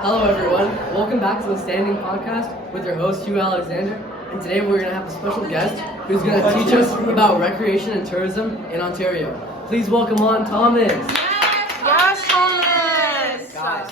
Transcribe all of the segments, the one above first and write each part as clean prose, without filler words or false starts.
Hello everyone, welcome back to the Standing Podcast with your host Hugh Alexander, and today we're going to have a special guest who's going to teach us about recreation and tourism in Ontario. Please welcome on Thomas. Yes, Thomas! Guys,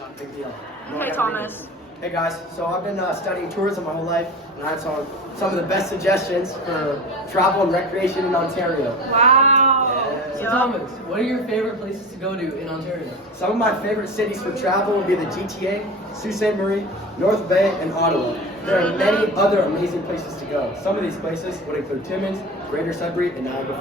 not a big deal. Hey, Thomas. Hey guys, so I've been studying tourism my whole life, and I have some of the best suggestions for travel and recreation in Ontario. Wow. So Thomas, what are your favorite places to go to in Ontario? Some of my favorite cities for travel would be the GTA, Sault Ste. Marie, North Bay, and Ottawa. There are many other amazing places to go. Some of these places would include Timmins, Greater Sudbury, and Niagara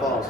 Falls.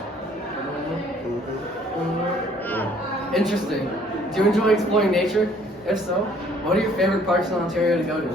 Interesting. Do you enjoy exploring nature? If so, what are your favorite parks in Ontario to go to?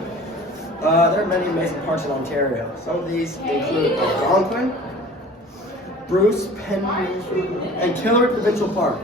There are many amazing parks in Ontario. Some of these include Algonquin, Bruce, Penrith, and Killary Provincial Park.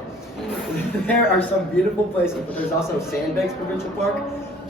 There are some beautiful places, but there's also Sandbanks Provincial Park,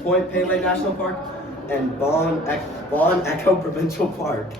Point Pelee National Park, and Bon Echo Provincial Park.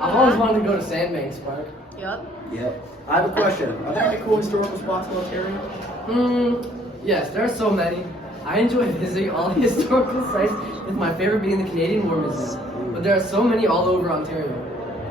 I've always wanted to go to Sandbanks Park. Yep. Yep. I have a question. Are there any cool historical spots in Ontario? Yes, there are so many. I enjoy visiting all the historical sites, with my favorite being the Canadian War Museum. But there are so many all over Ontario.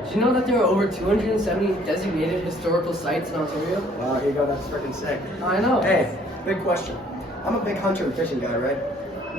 Do you know that there are over 270 designated historical sites in Ontario? Wow, here you go. That's freaking sick. I know. Hey, big question. I'm a big hunter and fishing guy, right?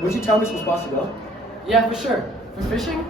Would you tell me some spots to go? Yeah, for sure. For fishing,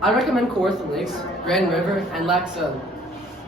I recommend Kawartha Lakes, Grand River, and Lac Seul.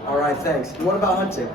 Alright, thanks. And what about hunting?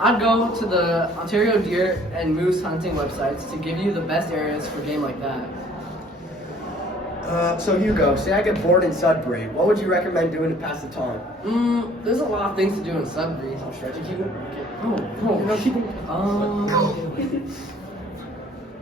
I'd go to the Ontario deer and moose hunting websites to give you the best areas for game like that. So Hugo, say I get bored in Sudbury. What would you recommend doing to pass the time? There's a lot of things to do in Sudbury.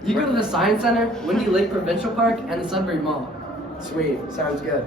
You go to the Science Center, Windy Lake Provincial Park, and the Sudbury Mall. Sweet, sounds good.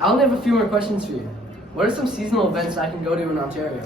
I only have a few more questions for you. What are some seasonal events I can go to in Ontario?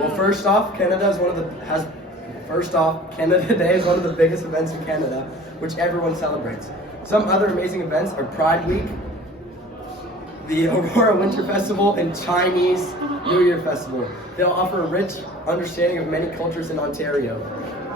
Well, first off, Canada Day is one of the biggest events in Canada, which everyone celebrates. Some other amazing events are Pride Week, the Aurora Winter Festival, and Chinese New Year Festival. They'll offer a rich understanding of many cultures in Ontario.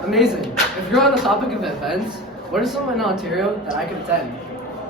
Amazing. If you're on the topic of events, what are some in Ontario that I could attend?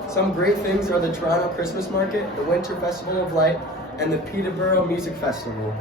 Some great things are the Toronto Christmas Market, the Winter Festival of Light, and the Peterborough Music Festival.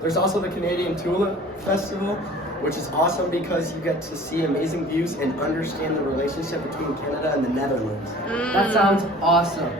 There's also the Canadian Tulip Festival, which is awesome because you get to see amazing views and understand the relationship between Canada and the Netherlands. That sounds awesome.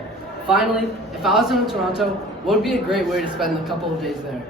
Finally, if I was in Toronto, what would be a great way to spend a couple of days there?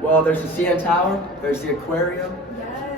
Well, there's the CN Tower, there's the aquarium,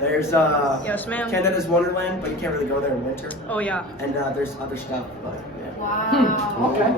there's Yes, ma'am. Canada's Wonderland, but you can't really go there in winter. Oh, yeah. And there's other stuff, but yeah. Okay.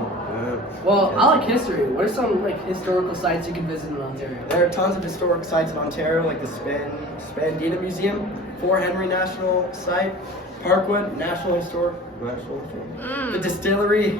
Well, I like history. What are some historical sites you can visit in Ontario? There are tons of historic sites in Ontario, like the Spandina Museum, Fort Henry National Site, Parkwood National Historic, the Distillery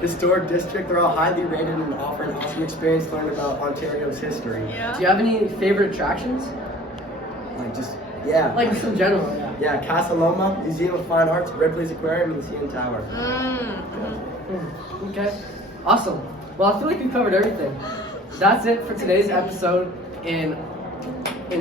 Historic District. They're all highly rated and offer an awesome experience learning about Ontario's history. Do you have any favorite attractions? Like just in general, yeah. Yeah, Casa Loma, Museum of Fine Arts, Ripley's Aquarium, and the CN Tower. Okay. Awesome. Well, I feel like we covered everything. That's it for today's episode in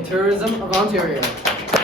tourism of Ontario.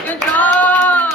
Good job!